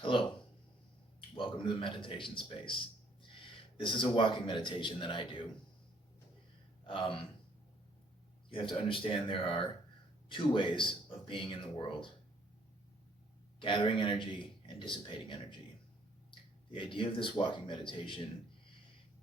Hello, welcome to the meditation space. This is a walking meditation that I do. You have to understand there are two ways of being in the world: gathering energy and dissipating energy. The idea of this walking meditation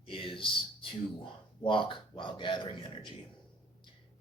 is to walk while gathering energy.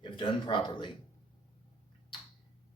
If done properly,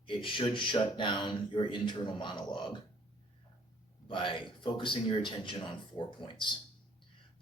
it should shut down your internal monologue by focusing your attention on 4 points.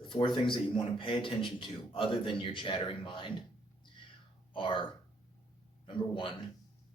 The 4 things that you want to pay attention to, other than your chattering mind, are: number 1,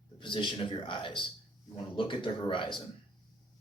the position of your eyes. You want to look at the horizon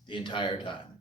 the entire time.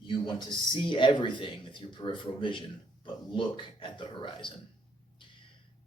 You want to see everything with your peripheral vision, but look at the horizon.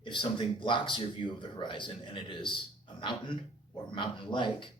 If something blocks your view of the horizon and it is a mountain or mountain-like,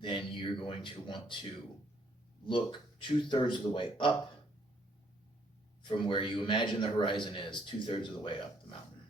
then you're going to want to look 2/3 of the way up from where you imagine the horizon is, 2/3 of the way up the mountain,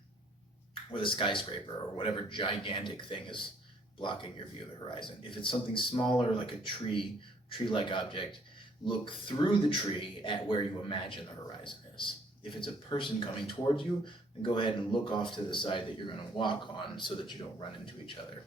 or the skyscraper, or whatever gigantic thing is blocking your view of the horizon. If it's something smaller, like a tree-like object, look through the tree at where you imagine the horizon is. If it's a person coming towards you, then go ahead and look off to the side that you're going to walk on so that you don't run into each other.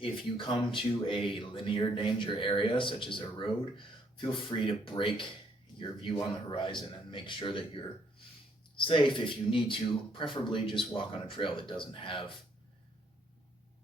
If you come to a linear danger area, such as a road, feel free to break your view on the horizon and make sure that you're safe. If you need to, preferably just walk on a trail that doesn't have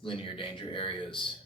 linear danger areas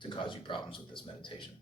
to cause you problems with this meditation.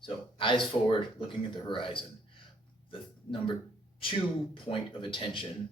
So, eyes forward, looking at the horizon. The number 2 point of attention,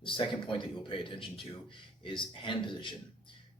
the second point that you will pay attention to, is hand position.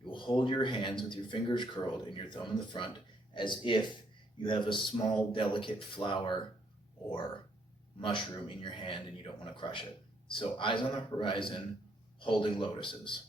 You will hold your hands with your fingers curled and your thumb in the front, as if you have a small, delicate flower or mushroom in your hand and you don't want to crush it. So eyes on the horizon, holding lotuses.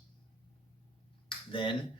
Then,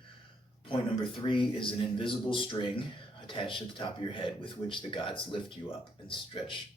point number 3 is an invisible string attached to the top of your head with which the gods lift you up and stretch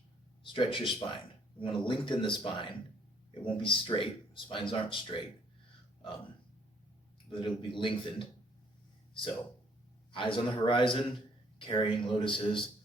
your spine. You want to lengthen the spine. It won't be straight. Spines aren't straight. But it'll be lengthened. So, eyes on the horizon, carrying lotuses,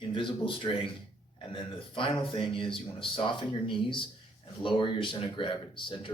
invisible string, and then the final thing is you want to soften your knees and lower your center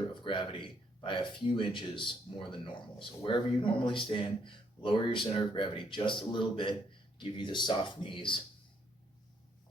of gravity by a few inches more than normal. So wherever you normally stand, lower your center of gravity just a little bit, give you the soft knees.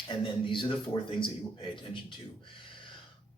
And then these are the 4 things that you will pay attention to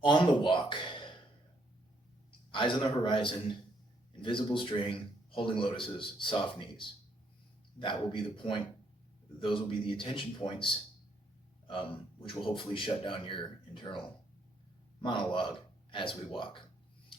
on the walk: eyes on the horizon, invisible string, holding lotuses, soft knees. That will be the point. Those will be the attention points, which will hopefully shut down your internal monologue as we walk.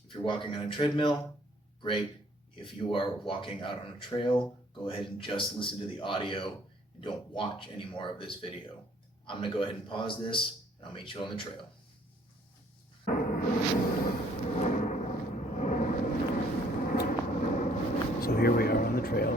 If you're walking on a treadmill, great. If you are walking out on a trail, go ahead and just listen to the audio and don't watch any more of this video. I'm going to go ahead and pause this, and I'll meet you on the trail. So here we are on the trail.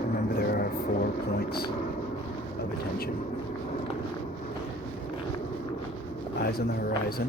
Remember, there are 4 points of attention. Eyes on the horizon,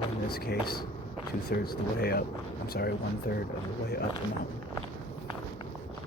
or in this case, 2/3 of the way up. 1/3 of the way up the mountain,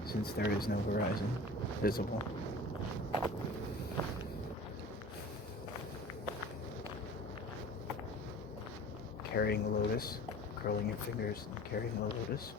since there is no horizon visible. Carrying a lotus, curling your fingers and carrying the lotus.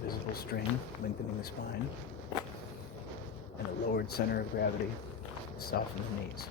Invisible string, lengthening the spine. And a lowered center of gravity, soften the knees.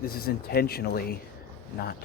This is intentionally not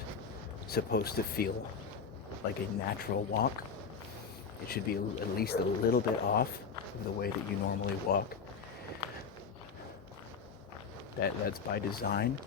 supposed to feel like a natural walk. It should be at least a little bit off from the way that you normally walk. That's by design,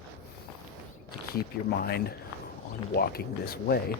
to keep your mind on walking this way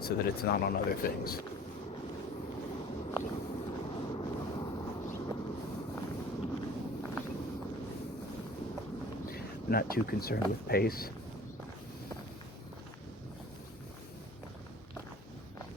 so that it's not on other things. I'm not too concerned with pace.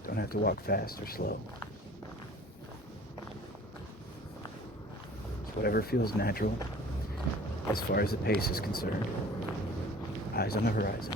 Don't have to walk fast or slow. It's whatever feels natural as far as the pace is concerned. Eyes on the horizon.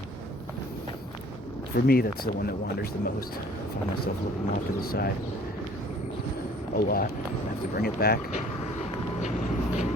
For me, that's the one that wanders the most. I find myself looking off to the side a lot. I have to bring it back.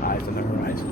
Eyes on the horizon.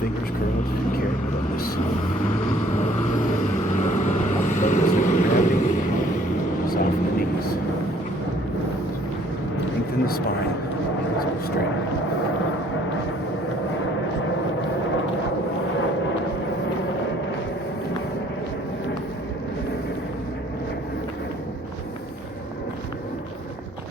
Fingers curled, carrying lotus. Lotus with gravity. Soften the knees. Lengthen the spine. Hands go straight.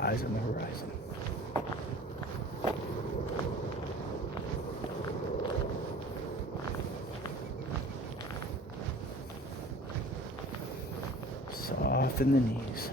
Eyes on the horizon. Soften the knees.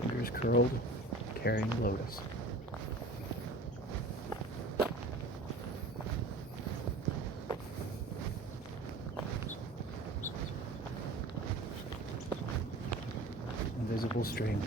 Fingers curled, carrying lotus. Invisible string.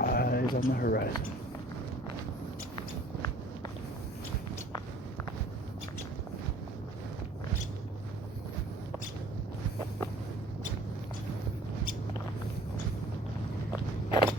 Eyes on the horizon.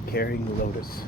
Carrying the lotus.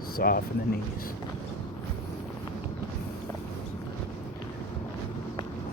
Soften the knees.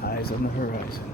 Eyes on the horizon.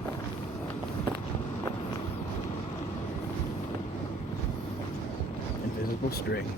Invisible string.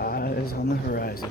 Eyes on the horizon.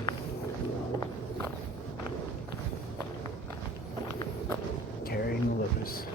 Carrying the lotus.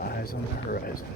Eyes on the horizon.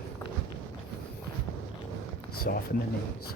Soften the knees.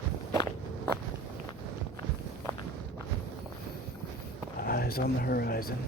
Eyes on the horizon.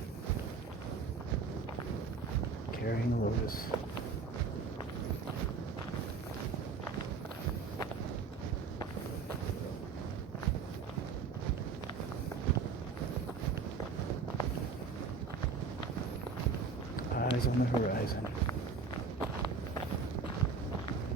Carrying the lotus. Eyes on the horizon.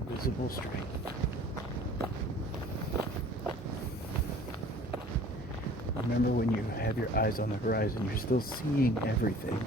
Visible string. Remember, when you have your eyes on the horizon, you're still seeing everything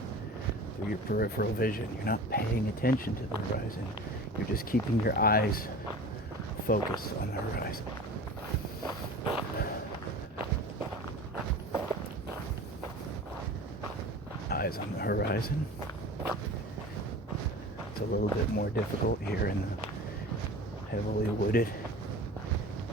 through your peripheral vision. You're not paying attention to the horizon. You're just keeping your eyes focused on the horizon. Eyes on the horizon. It's a little bit more difficult here in the heavily wooded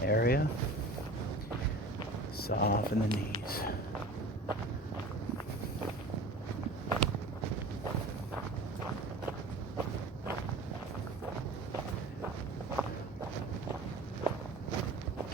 area. Soften the knees.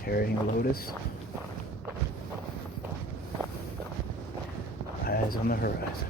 Carrying a lotus. Eyes on the horizon.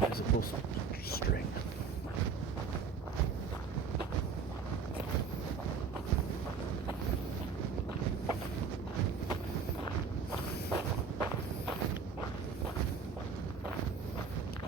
Invisible string.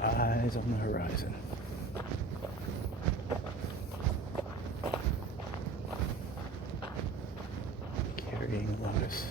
Eyes on the horizon. Carrying lotus.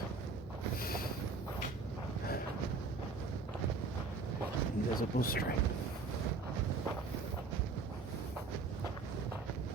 Invisible string.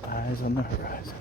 Eyes on the horizon.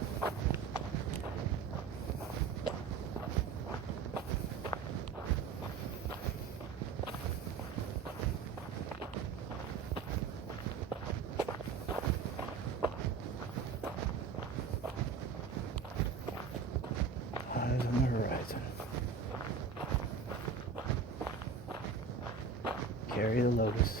Carry the lotus.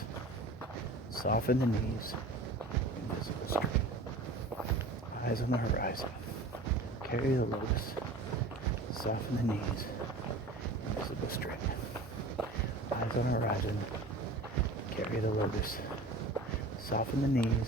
Soften the knees. Invisible string. Eyes on the horizon. Carry the lotus. Soften the knees. Invisible string. Eyes on the horizon. Carry the lotus. Soften the knees.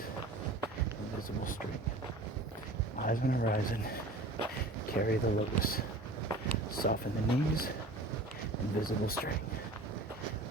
Invisible string. Eyes on the horizon. Carry the lotus. Soften the knees. Invisible string.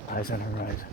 Eyes on horizon.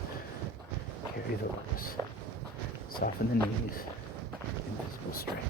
Carry the lotus. Soften the knees. Invisible string.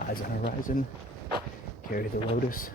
Eyes on horizon. Carry the lotus.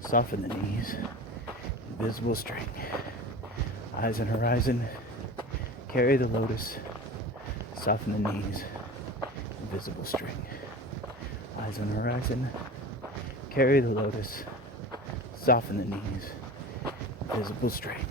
Soften the knees. Invisible string. Eyes on horizon. Carry the lotus. Soften the knees. Invisible string. Eyes on horizon. Carry the lotus. Soften the knees. Invisible string.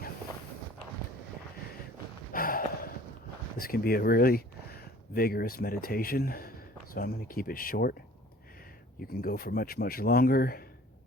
This can be a really vigorous meditation, so I'm going to keep it short. You can go for much, much longer,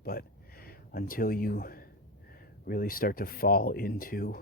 but until you really start to fall into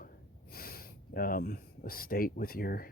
a state with your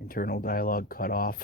internal dialogue cut off,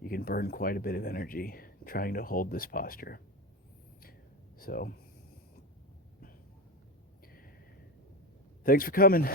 you can burn quite a bit of energy trying to hold this posture. So, thanks for coming.